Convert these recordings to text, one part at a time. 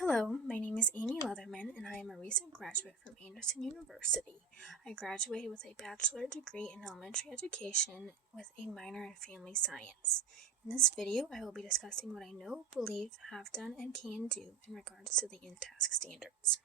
Hello, my name is Amy Leatherman, and I am a recent graduate from Anderson University. I graduated with a bachelor degree in elementary education with a minor in family science. In this video, I will be discussing what I know, believe, have done, and can do in regards to the InTASC standards.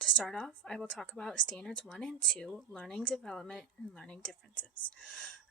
To start off, I will talk about standards 1 and 2, learning development and learning differences.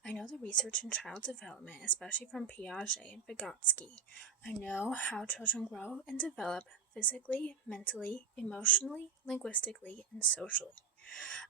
I know the research in child development, especially from Piaget and Vygotsky. I know how children grow and develop physically, mentally, emotionally, linguistically, and socially.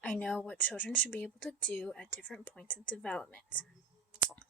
I know what children should be able to do at different points of development.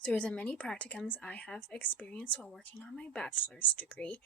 Through the many practicums I have experienced while working on my bachelor's degree,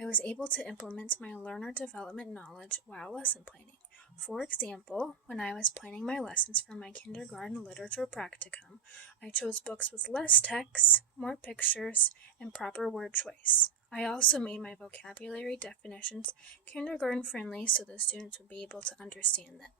I was able to implement my learner development knowledge while lesson planning. For example, when I was planning my lessons for my kindergarten literature practicum, I chose books with less text, more pictures, and proper word choice. I also made my vocabulary definitions kindergarten friendly so the students would be able to understand them.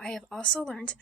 I have also learned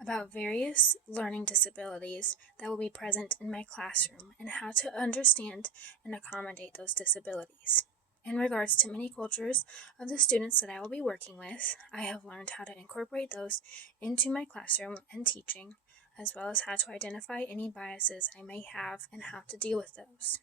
about various learning disabilities that will be present in my classroom and how to understand and accommodate those disabilities. In regards to many cultures of the students that I will be working with, I have learned how to incorporate those into my classroom and teaching, as well as how to identify any biases I may have and how to deal with those.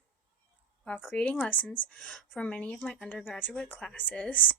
While creating lessons for many of my undergraduate classes,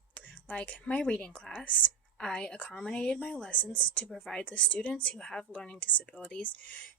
like my reading class, I accommodated my lessons to provide the students who have learning disabilities,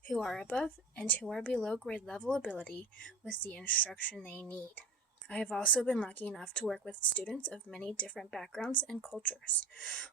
who are above and who are below grade level ability, with the instruction they need. I have also been lucky enough to work with students of many different backgrounds and cultures.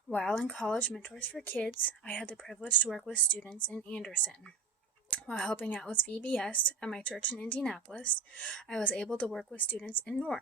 While in college Mentors for Kids, I had the privilege to work with students in Anderson. While helping out with VBS at my church in Indianapolis, I was able to work with students in Nora.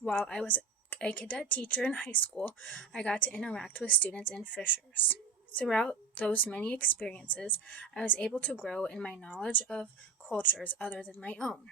While I was a cadet teacher in high school, I got to interact with students in Fishers. Throughout those many experiences, I was able to grow in my knowledge of cultures other than my own.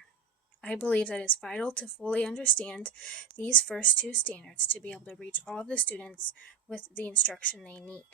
I believe that it is vital to fully understand these first two standards to be able to reach all of the students with the instruction they need.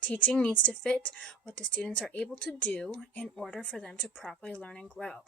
Teaching needs to fit what the students are able to do in order for them to properly learn and grow.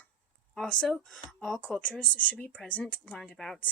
Also, all cultures should be present, learned about,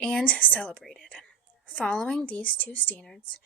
and celebrated. Following these two standards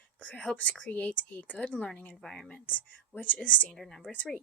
helps create a good learning environment, which is standard number 3.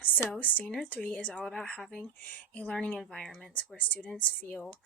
So, standard 3 is all about having a learning environment where students feel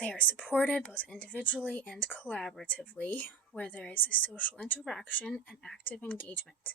they are supported both individually and collaboratively, where there is a social interaction and active engagement.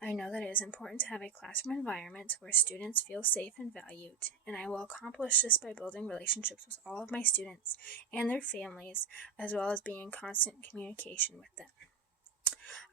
I know that it is important to have a classroom environment where students feel safe and valued, and I will accomplish this by building relationships with all of my students and their families, as well as being in constant communication with them.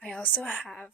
I also have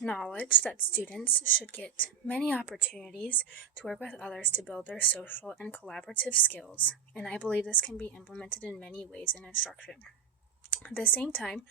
knowledge that students should get many opportunities to work with others to build their social and collaborative skills, and I believe this can be implemented in many ways in instruction. At the same time,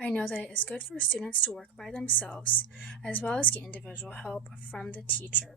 I know that it is good for students to work by themselves, as well as get individual help from the teacher.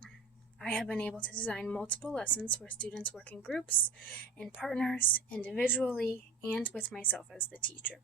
I have been able to design multiple lessons where students work in groups, in partners, individually, and with myself as the teacher.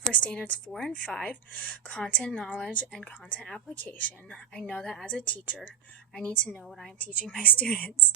For standards 4 and 5, content knowledge and content application, I know that as a teacher, I need to know what I am teaching my students.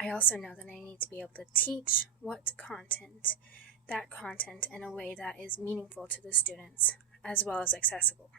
I also know that I need to be able to teach that content in a way that is meaningful to the students, as well as accessible.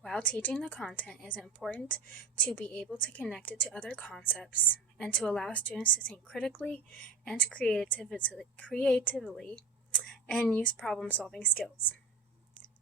While teaching the content, it is important to be able to connect it to other concepts and to allow students to think critically and creatively and use problem-solving skills.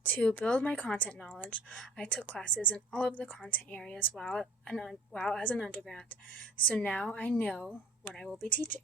To build my content knowledge, I took classes in all of the content areas while as an undergrad, so now I know what I will be teaching.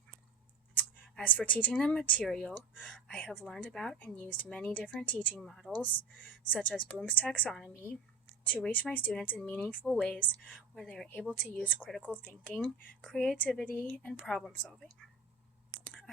As for teaching the material, I have learned about and used many different teaching models, such as Bloom's taxonomy, to reach my students in meaningful ways where they are able to use critical thinking, creativity, and problem solving.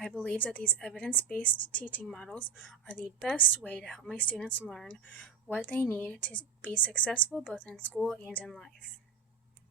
I believe that these evidence-based teaching models are the best way to help my students learn what they need to be successful both in school and in life.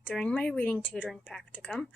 During my reading tutoring practicum,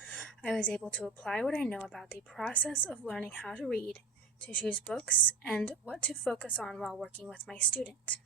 I was able to apply what I know about the process of learning how to read, to choose books, and what to focus on while working with my student.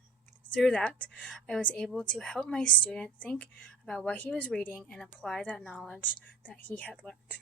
Through that, I was able to help my student think about what he was reading and apply that knowledge that he had learned.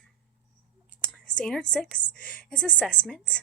Standard 6 is assessment.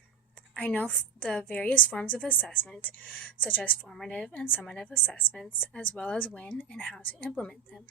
I know the various forms of assessment, such as formative and summative assessments, as well as when and how to implement them.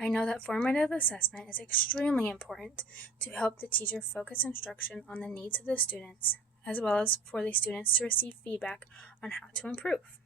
I know that formative assessment is extremely important to help the teacher focus instruction on the needs of the students, as well as for the students to receive feedback on how to improve.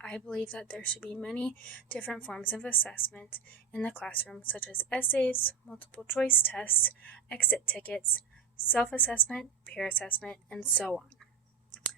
I believe that there should be many different forms of assessment in the classroom, such as essays, multiple choice tests, exit tickets, self-assessment, peer assessment, and so on.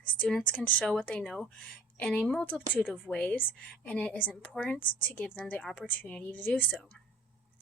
Students can show what they know in a multitude of ways, and it is important to give them the opportunity to do so.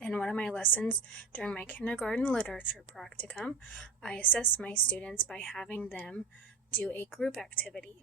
In one of my lessons during my kindergarten literature practicum, I assessed my students by having them do a group activity.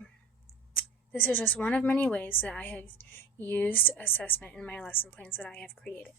This is just one of many ways that I have used assessment in my lesson plans that I have created.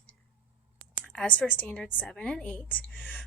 As for Standards 7 and 8,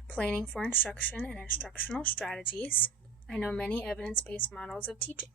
planning for instruction and instructional strategies, I know many evidence-based models of teaching.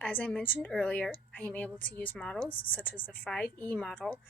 As I mentioned earlier, I am able to use models such as the 5E model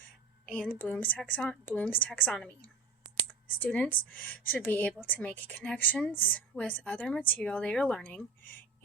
and Bloom's taxonomy. Students should be able to make connections with other material they are learning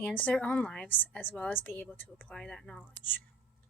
and their own lives, as well as be able to apply that knowledge.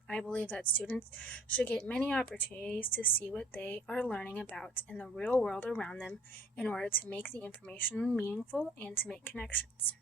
I believe that students should get many opportunities to see what they are learning about in the real world around them in order to make the information meaningful and to make connections.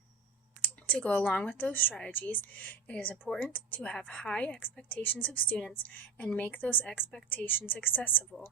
To go along with those strategies, it is important to have high expectations of students and make those expectations accessible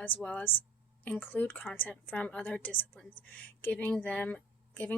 as well as include content from other disciplines, giving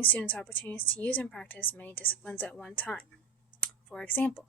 students opportunities to use and practice many disciplines at one time. For example,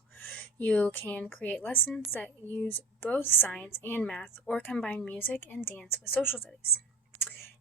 you can create lessons that use both science and math or combine music and dance with social studies.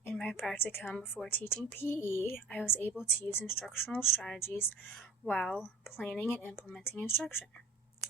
In my practicum for teaching PE, I was able to use instructional strategies while planning and implementing instruction.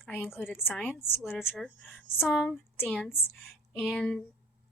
I included science, literature, song, dance, and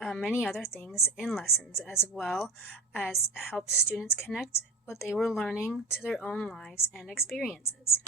many other things in lessons, as well as helped students connect what they were learning to their own lives and experiences.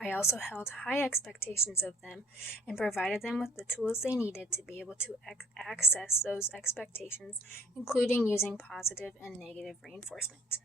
I also held high expectations of them and provided them with the tools they needed to be able to access those expectations, including using positive and negative reinforcement.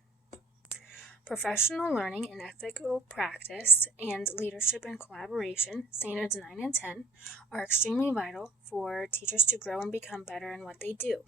Professional learning and ethical practice and leadership and collaboration, Standards 9 and 10, are extremely vital for teachers to grow and become better in what they do.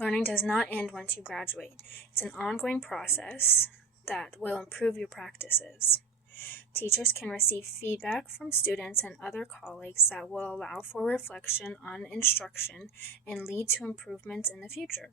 Learning does not end once you graduate. It's an ongoing process that will improve your practices. Teachers can receive feedback from students and other colleagues that will allow for reflection on instruction and lead to improvements in the future.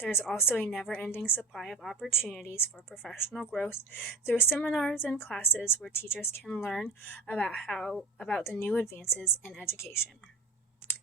There is also a never-ending supply of opportunities for professional growth through seminars and classes where teachers can learn about the new advances in education.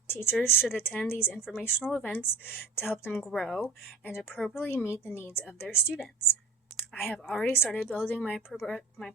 Teachers should attend these informational events to help them grow and appropriately meet the needs of their students. I have already started building my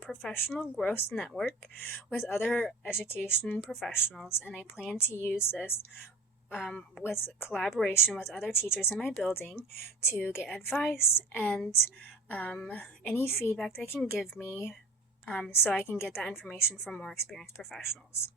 professional growth network with other education professionals, and I plan to use this with collaboration with other teachers in my building to get advice and any feedback they can give me so I can get that information from more experienced professionals.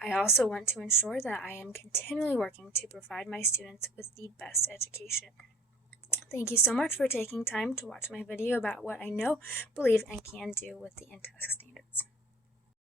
I also want to ensure that I am continually working to provide my students with the best education. Thank you so much for taking time to watch my video about what I know, believe, and can do with the InTASC standard.